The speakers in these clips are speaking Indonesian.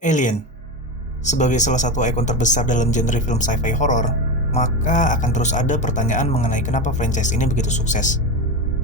Alien, sebagai salah satu ikon terbesar dalam genre film sci-fi horor, maka akan terus ada pertanyaan mengenai kenapa franchise ini begitu sukses,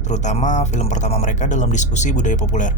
terutama film pertama mereka dalam diskusi budaya populer.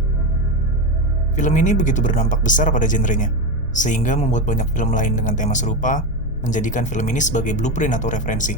Film ini begitu berdampak besar pada genrenya, sehingga membuat banyak film lain dengan tema serupa menjadikan film ini sebagai blueprint atau referensi.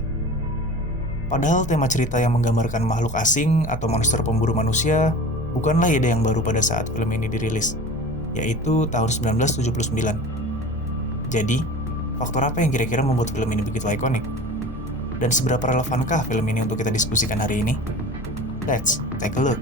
Padahal tema cerita yang menggambarkan makhluk asing atau monster pemburu manusia bukanlah ide yang baru pada saat film ini dirilis, yaitu tahun 1979. Jadi, faktor apa yang kira-kira membuat film ini begitu ikonik? Dan seberapa relevankah film ini untuk kita diskusikan hari ini? Let's take a look.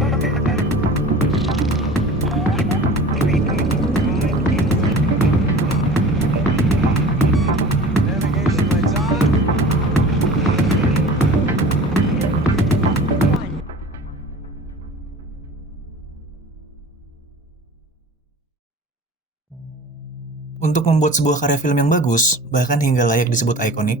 Untuk membuat sebuah karya film yang bagus, bahkan hingga layak disebut ikonik,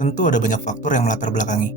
tentu ada banyak faktor yang melatar belakangi.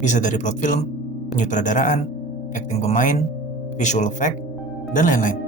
Bisa dari plot film, penyutradaraan, akting pemain, visual effect, dan lain-lain.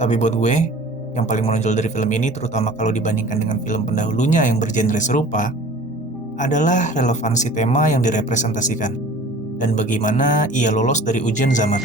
Tapi buat gue, yang paling menonjol dari film ini, terutama kalau dibandingkan dengan film pendahulunya yang bergenre serupa, adalah relevansi tema yang direpresentasikan, dan bagaimana ia lolos dari ujian zaman.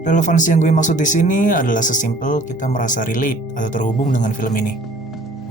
Relevansi yang gue maksud di sini adalah sesimpel kita merasa relate atau terhubung dengan film ini.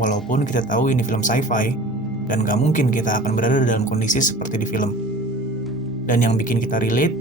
Walaupun kita tahu ini film sci-fi, dan gak mungkin kita akan berada dalam kondisi seperti di film. Dan yang bikin kita relate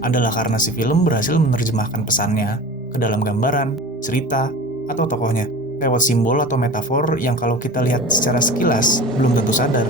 adalah karena si film berhasil menerjemahkan pesannya ke dalam gambaran, cerita, atau tokohnya, lewat simbol atau metafor yang kalau kita lihat secara sekilas belum tentu sadar.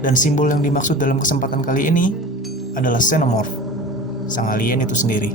Dan simbol yang dimaksud dalam kesempatan kali ini adalah Xenomorph, sang alien itu sendiri.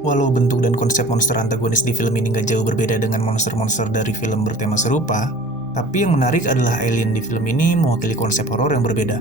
Walau bentuk dan konsep monster antagonis di film ini gak jauh berbeda dengan monster-monster dari film bertema serupa, tapi yang menarik adalah alien di film ini mewakili konsep horor yang berbeda.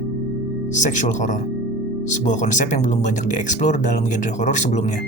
Sexual horror, sebuah konsep yang belum banyak dieksplor dalam genre horor sebelumnya.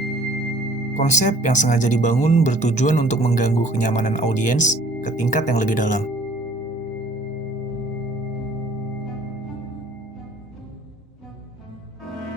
Konsep yang sengaja dibangun bertujuan untuk mengganggu kenyamanan audiens ke tingkat yang lebih dalam.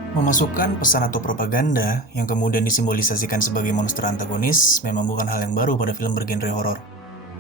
Memasukkan pesan atau propaganda yang kemudian disimbolisasikan sebagai monster antagonis memang bukan hal yang baru pada film bergenre horor.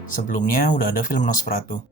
Sebelumnya udah ada film Nosferatu,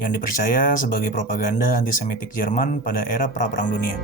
yang dipercaya sebagai propaganda antisemitik Jerman pada era Pra-Perang Dunia.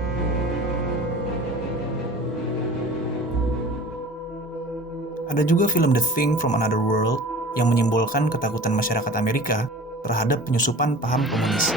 Ada juga film The Thing from Another World yang menyimbolkan ketakutan masyarakat Amerika terhadap penyusupan paham komunis.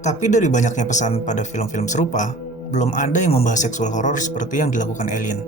Tapi dari banyaknya pesan pada film-film serupa, belum ada yang membahas seksual horor seperti yang dilakukan Alien.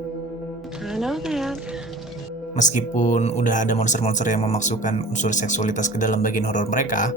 Meskipun udah ada monster-monster yang memasukkan unsur seksualitas ke dalam bagian horor mereka,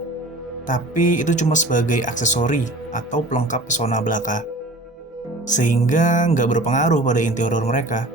tapi itu cuma sebagai aksesori atau pelengkap pesona belaka, sehingga nggak berpengaruh pada inti horor mereka.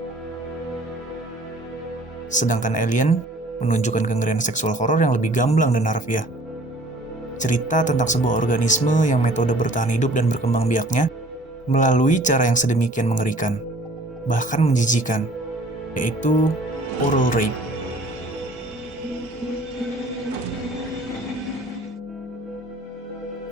Sedangkan Alien menunjukkan kengerian seksual horor yang lebih gamblang dan harfiah. Cerita tentang sebuah organisme yang metode bertahan hidup dan berkembang biaknya melalui cara yang sedemikian mengerikan, bahkan menjijikan, yaitu oral rape.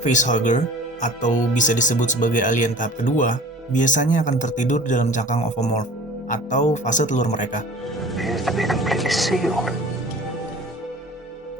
Facehugger, atau bisa disebut sebagai alien tahap kedua, biasanya akan tertidur di dalam cangkang ovomorph, atau fase telur mereka.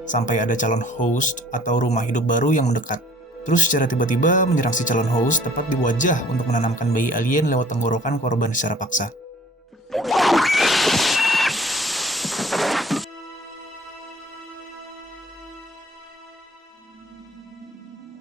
Sampai ada calon host atau rumah hidup baru yang mendekat. Terus secara tiba-tiba menyerang si calon host tepat di wajah untuk menanamkan bayi alien lewat tenggorokan korban secara paksa.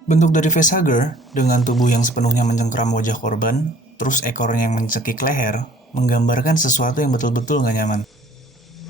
Bentuk dari facehugger dengan tubuh yang sepenuhnya mencengkeram wajah korban, terus ekornya yang mencekik leher, menggambarkan sesuatu yang betul-betul gak nyaman.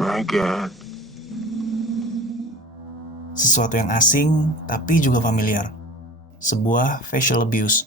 My God. Sesuatu yang asing, tapi juga familiar. Sebuah facial abuse.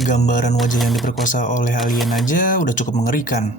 Gambaran wajah yang diperkosa oleh alien aja udah cukup mengerikan.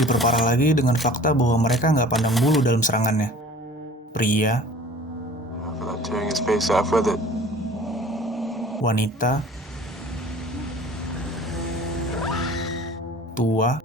Diperparah lagi dengan fakta bahwa mereka nggak pandang bulu dalam serangannya. Pria, wanita, tua,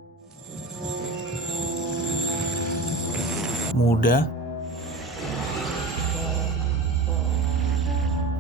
muda,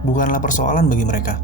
bukanlah persoalan bagi mereka.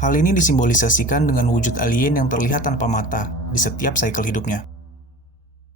Hal ini disimbolisasikan dengan wujud alien yang terlihat tanpa mata di setiap cycle hidupnya.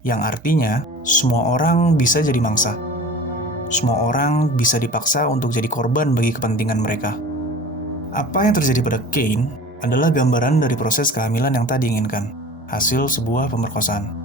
Yang artinya, semua orang bisa jadi mangsa. Semua orang bisa dipaksa untuk jadi korban bagi kepentingan mereka. Apa yang terjadi pada Kane adalah gambaran dari proses kehamilan yang tak diinginkan, hasil sebuah pemerkosaan.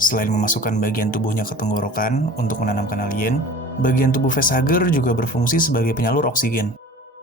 Selain memasukkan bagian tubuhnya ke tenggorokan untuk menanamkan alien, bagian tubuh facehugger juga berfungsi sebagai penyalur oksigen.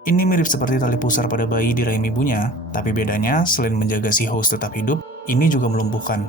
Ini mirip seperti tali pusar pada bayi di rahim ibunya, tapi bedanya selain menjaga si host tetap hidup, ini juga melumpuhkan.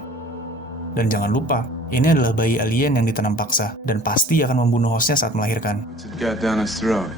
Dan jangan lupa, ini adalah bayi alien yang ditanam paksa, dan pasti akan membunuh hostnya saat melahirkan. What's it got down his throat?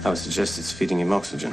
I would suggest it's feeding him oxygen.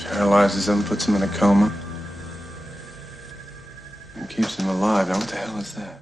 Paralyzes him, puts him in a coma. And keeps him alive. Now what the hell is that?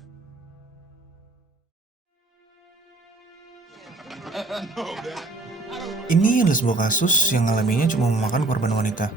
Ini adalah sebuah kasus yang alaminya cuma memakan korban wanita.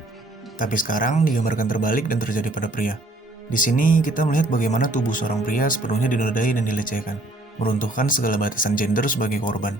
Tapi sekarang digambarkan terbalik dan terjadi pada pria. Di sini kita melihat bagaimana tubuh seorang pria sepenuhnya dinodai dan dilecehkan, meruntuhkan segala batasan gender sebagai korban.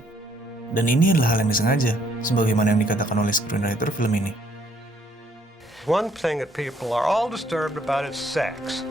Dan ini adalah hal yang disengaja, sebagaimana yang dikatakan oleh screenwriter film ini. One thing that people are all disturbed about is sex.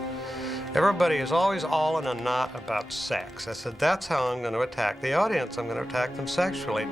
Everybody is always all in a knot about sex. I said, that's how I'm going to attack the audience. I'm going to attack them sexually.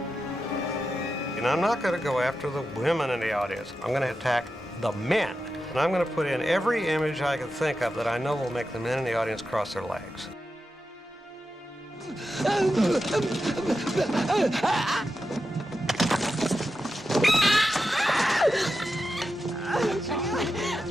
And I'm not going to go after the women in the audience. I'm going to attack the men. And I'm going to put in every image I can think of that I know will make the men in the audience cross their legs.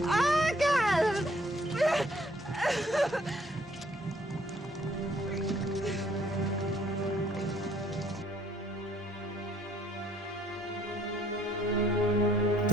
Oh, God!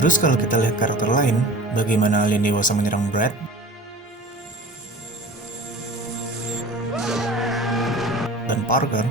Terus kalau kita lihat karakter lain, bagaimana alien dewasa menyerang Brad? Dan Parker?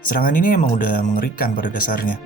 Serangan ini emang udah mengerikan pada dasarnya,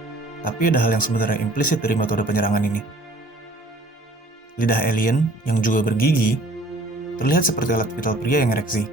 tapi ada hal yang sebenarnya implisit dari metode penyerangan ini. Lidah alien, yang juga bergigi, terlihat seperti alat vital pria yang ereksi.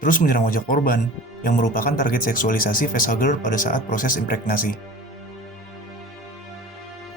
Terus menyerang wajah korban, yang merupakan target seksualisasi facehugger pada saat proses impregnasi.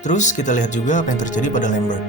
Terus kita lihat juga apa yang terjadi pada Lambert,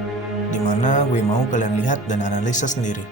di mana gue mau kalian lihat dan analisa sendiri.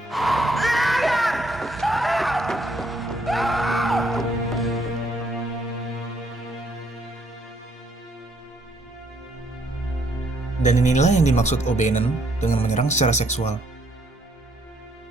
Dan inilah yang dimaksud O'Bannon dengan menyerang secara seksual.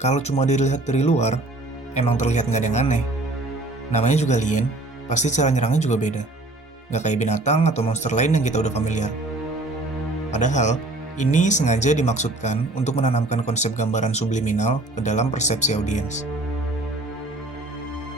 Kalau cuma dilihat dari luar, emang terlihat nggak ada yang aneh. Namanya juga alien, pasti cara nyerangnya juga beda. Nggak kayak binatang atau monster lain yang kita udah familiar. Padahal, ini sengaja dimaksudkan untuk menanamkan konsep gambaran subliminal ke dalam persepsi audiens.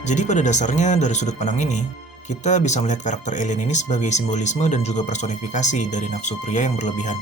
Jadi pada dasarnya dari sudut pandang ini, kita bisa melihat karakter alien ini sebagai simbolisme dan juga personifikasi dari nafsu pria yang berlebihan.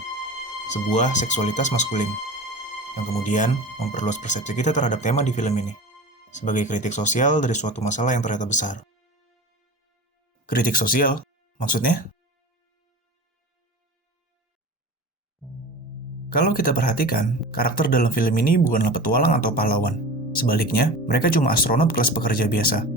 Sebuah seksualitas maskulin, yang kemudian memperluas persepsi kita terhadap tema di film ini. Sebagai kritik sosial dari suatu masalah yang ternyata besar. Kritik sosial? Maksudnya? Kalau kita perhatikan, karakter dalam film ini bukanlah petualang atau pahlawan. Sebaliknya, mereka cuma astronot kelas pekerja biasa.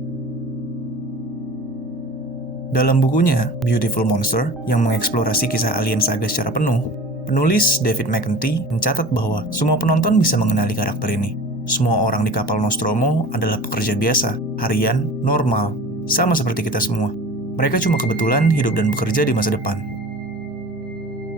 Dalam bukunya, Beautiful Monster, yang mengeksplorasi kisah alien saga secara penuh, penulis David McEntee mencatat bahwa semua penonton bisa mengenali karakter ini. Semua orang di kapal Nostromo adalah pekerja biasa, harian, normal, sama seperti kita semua. Mereka cuma kebetulan hidup dan bekerja di masa depan.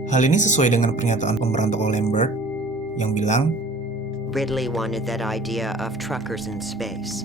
Hal ini sesuai dengan pernyataan pemeran tokoh Lambert yang bilang, Ridley wanted that idea of truckers in space.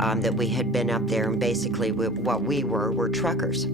That we had been up there and basically what we were truckers.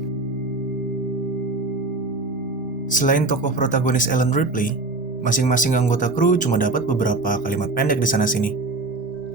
Selain tokoh protagonis Ellen Ripley, masing-masing anggota kru cuma dapat beberapa kalimat pendek di sana-sini.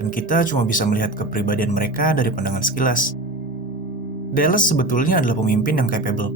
Dan kita cuma bisa melihat kepribadian mereka dari pandangan sekilas. Dallas sebetulnya adalah pemimpin yang capable.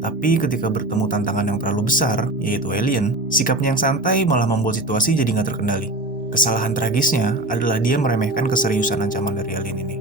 Tapi ketika bertemu tantangan yang terlalu besar, yaitu alien, sikapnya yang santai malah membuat situasi jadi nggak terkendali. Kesalahan tragisnya adalah dia meremehkan keseriusan ancaman dari alien ini.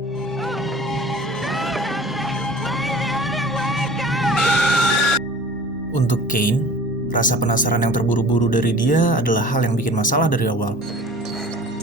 Untuk Kane, rasa penasaran yang terburu-buru dari dia adalah hal yang bikin masalah dari awal.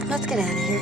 Let's get out of here.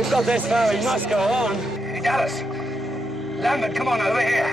It's not this far, he must go on. He does. Lambert, come on over here.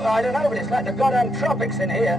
I don't know, but it's like the goddamn tropics in here.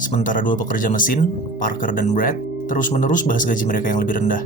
Sementara dua pekerja mesin, Parker dan Brad, terus-menerus bahas gaji mereka yang lebih rendah.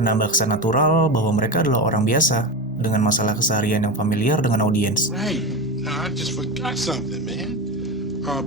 Menambah kesan natural bahwa mereka adalah orang biasa dengan masalah keseharian yang familiar dengan audiens. Hey, I just forgot something, man.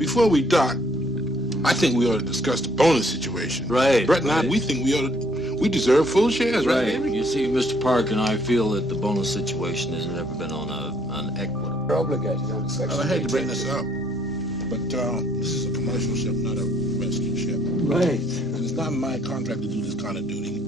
Before we dock, I think we ought to discuss the bonus situation. Right. Brett and I, we think we deserve full shares, right? Henry? You see, Mr. Park and I feel that the bonus situation has never been on an equitable. You're obligated under Section I hate to bring 18. this up, but this is a commercial ship, not a rescue ship. Right. And it's not my contract to do this kind of duty.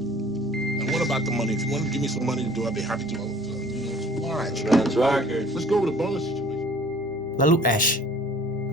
And what about the money? If you want to give me some money to do, I'd be happy to. Why? That's right. Let's go with the bonus situation. Lalu Ash,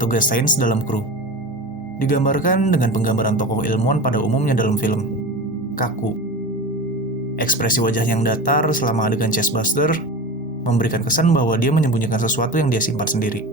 tugas sains dalam kru. Digambarkan dengan penggambaran tokoh ilmuwan pada umumnya dalam film. Kaku. Ekspresi wajah yang datar selama adegan chestbuster memberikan kesan bahwa dia menyembunyikan sesuatu yang dia simpan sendiri.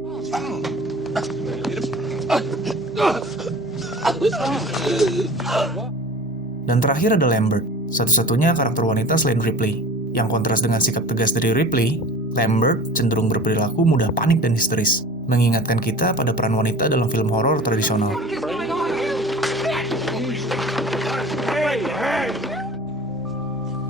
Dan terakhir ada Lambert, satu-satunya karakter wanita selain Ripley. Yang kontras dengan sikap tegas dari Ripley, Lambert cenderung berperilaku mudah panik dan histeris, mengingatkan kita pada peran wanita dalam film horor tradisional.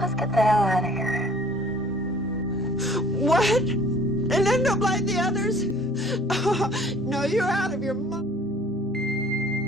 Let's get the hell out of here. What? And end up like the others? No, you're out of your mind.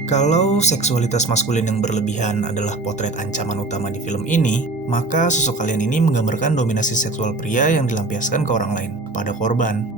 Kalau seksualitas maskulin yang berlebihan adalah potret ancaman utama di film ini, maka sosok kalian ini menggambarkan dominasi seksual pria yang dilampiaskan ke orang lain, kepada korban,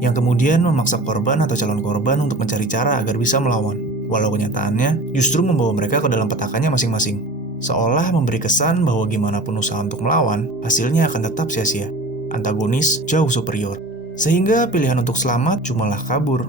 yang kemudian memaksa korban atau calon korban untuk mencari cara agar bisa melawan, walau kenyataannya justru membawa mereka ke dalam petakannya masing-masing, seolah memberi kesan bahwa gimana pun usaha untuk melawan, hasilnya akan tetap sia-sia. Antagonis jauh superior, sehingga pilihan untuk selamat cumalah kabur.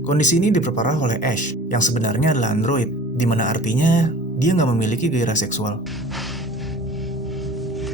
Kondisi ini diperparah oleh Ash, yang sebenarnya adalah android, di mana artinya dia nggak memiliki gairah seksual.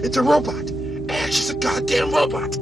It's a robot. Ash is a goddamn robot.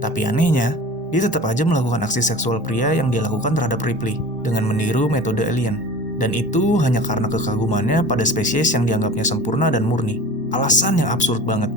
Tapi anehnya, dia tetap aja melakukan aksi seksual pria yang dia lakukan terhadap Ripley dengan meniru metode alien. Dan itu hanya karena kekagumannya pada spesies yang dianggapnya sempurna dan murni. Alasan yang absurd banget.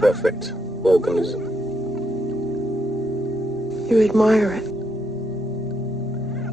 Perfect organism. You admire it.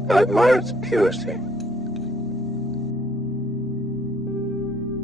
I admire its purity.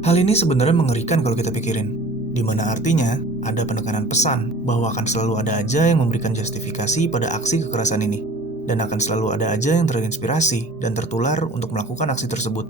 Hal ini sebenarnya mengerikan kalau kita pikirin, di mana artinya ada penekanan pesan bahwa akan selalu ada aja yang memberikan justifikasi pada aksi kekerasan ini, dan akan selalu ada aja yang terinspirasi dan tertular untuk melakukan aksi tersebut,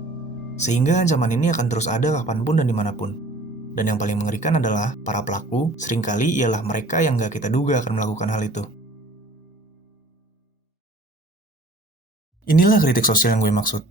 sehingga ancaman ini akan terus ada kapanpun dan dimanapun. Dan yang paling mengerikan adalah para pelaku seringkali ialah mereka yang gak kita duga akan melakukan hal itu. Inilah kritik sosial yang gue maksud,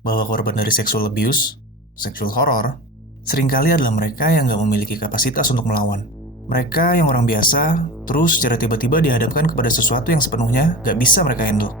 bahwa korban dari sexual abuse, sexual horror, seringkali adalah mereka yang gak memiliki kapasitas untuk melawan. Mereka yang orang biasa, terus secara tiba-tiba dihadapkan kepada sesuatu yang sepenuhnya gak bisa mereka handle.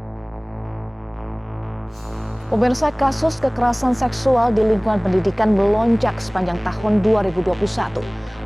Pemirsa, kasus kekerasan seksual di lingkungan pendidikan melonjak sepanjang tahun 2021,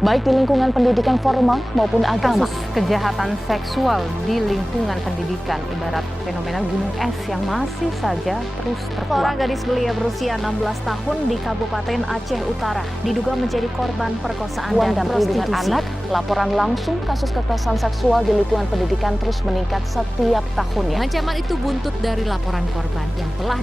baik di lingkungan pendidikan formal maupun agama. Kasus kejahatan seksual di lingkungan pendidikan ibarat fenomena gunung es yang masih saja terus terkuak. Seorang gadis belia berusia 16 tahun di Kabupaten Aceh Utara diduga menjadi korban perkosaan dan prostitusi. Anak, laporan langsung kasus kekerasan seksual di lingkungan pendidikan terus meningkat setiap tahunnya. Ancaman itu buntut dari laporan korban yang telah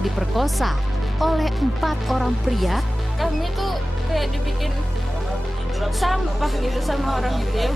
diperkosa oleh 4 orang pria. Kami tuh kayak dibikin sampah gitu sama orang gitu ya.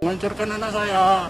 Menghancurkan anak saya.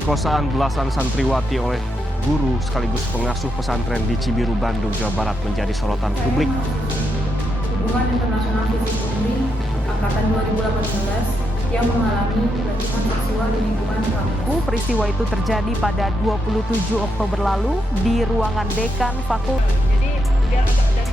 Perkosaan belasan santriwati oleh guru sekaligus pengasuh pesantren di Cibiru, Bandung, Jawa Barat menjadi sorotan publik. Hubungan Internasional Fisik Putri Angkatan 2018 yang mengalami pelecehan seksual di lingkungan kampus. Peristiwa itu terjadi pada 27 Oktober lalu di ruangan dekan fakultas. Jadi biar agak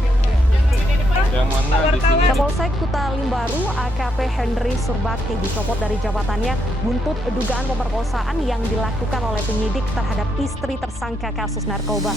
Yang mana di sini? Kapolsek Kuta Limbaru AKP Henry Surbakti dicopot dari jabatannya buntut dugaan pemerkosaan yang dilakukan oleh penyidik terhadap istri tersangka kasus narkoba.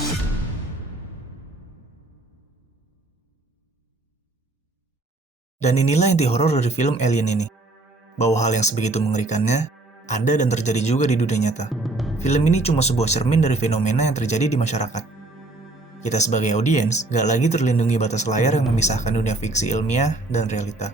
Dan inilah inti horor dari film Alien ini. Bahwa hal yang sebegitu mengerikannya ada dan terjadi juga di dunia nyata. Film ini cuma sebuah cermin dari fenomena yang terjadi di masyarakat. Kita sebagai audiens gak lagi terlindungi batas layar yang memisahkan dunia fiksi ilmiah dan realita.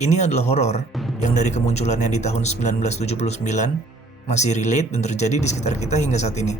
Ini adalah horor yang dari kemunculannya di tahun 1979 masih relate dan terjadi di sekitar kita hingga saat ini.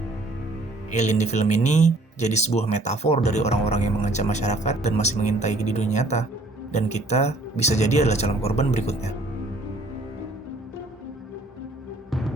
Alien di film ini jadi sebuah metafor dari orang-orang yang mengancam masyarakat dan masih mengintai di dunia nyata, dan kita bisa jadi adalah calon korban berikutnya.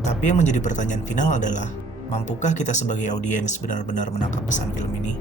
Tapi yang menjadi pertanyaan final adalah, mampukah kita sebagai audiens benar-benar menangkap pesan film ini?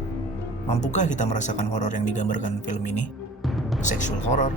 Mampukah kita merasakan horor yang digambarkan film ini? Sexual horror,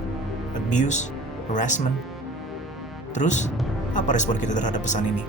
abuse, harassment. Terus, apa respon kita terhadap pesan ini?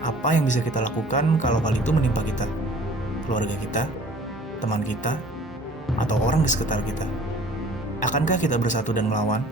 Apa yang bisa kita lakukan kalau hal itu menimpa kita? Keluarga kita, teman kita, atau orang di sekitar kita? Akankah kita bersatu dan melawan?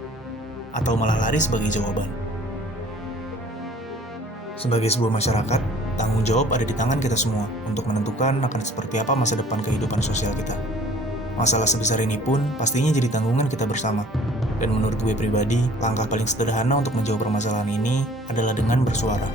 Atau malah lari sebagai jawaban? Sebagai sebuah masyarakat, tanggung jawab ada di tangan kita semua untuk menentukan akan seperti apa masa depan kehidupan sosial kita. Masalah sebesar ini pun pastinya jadi tanggungan kita bersama. Dan menurut gue pribadi, langkah paling sederhana untuk menjawab permasalahan ini adalah dengan bersuara.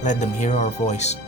Let them hear our voice.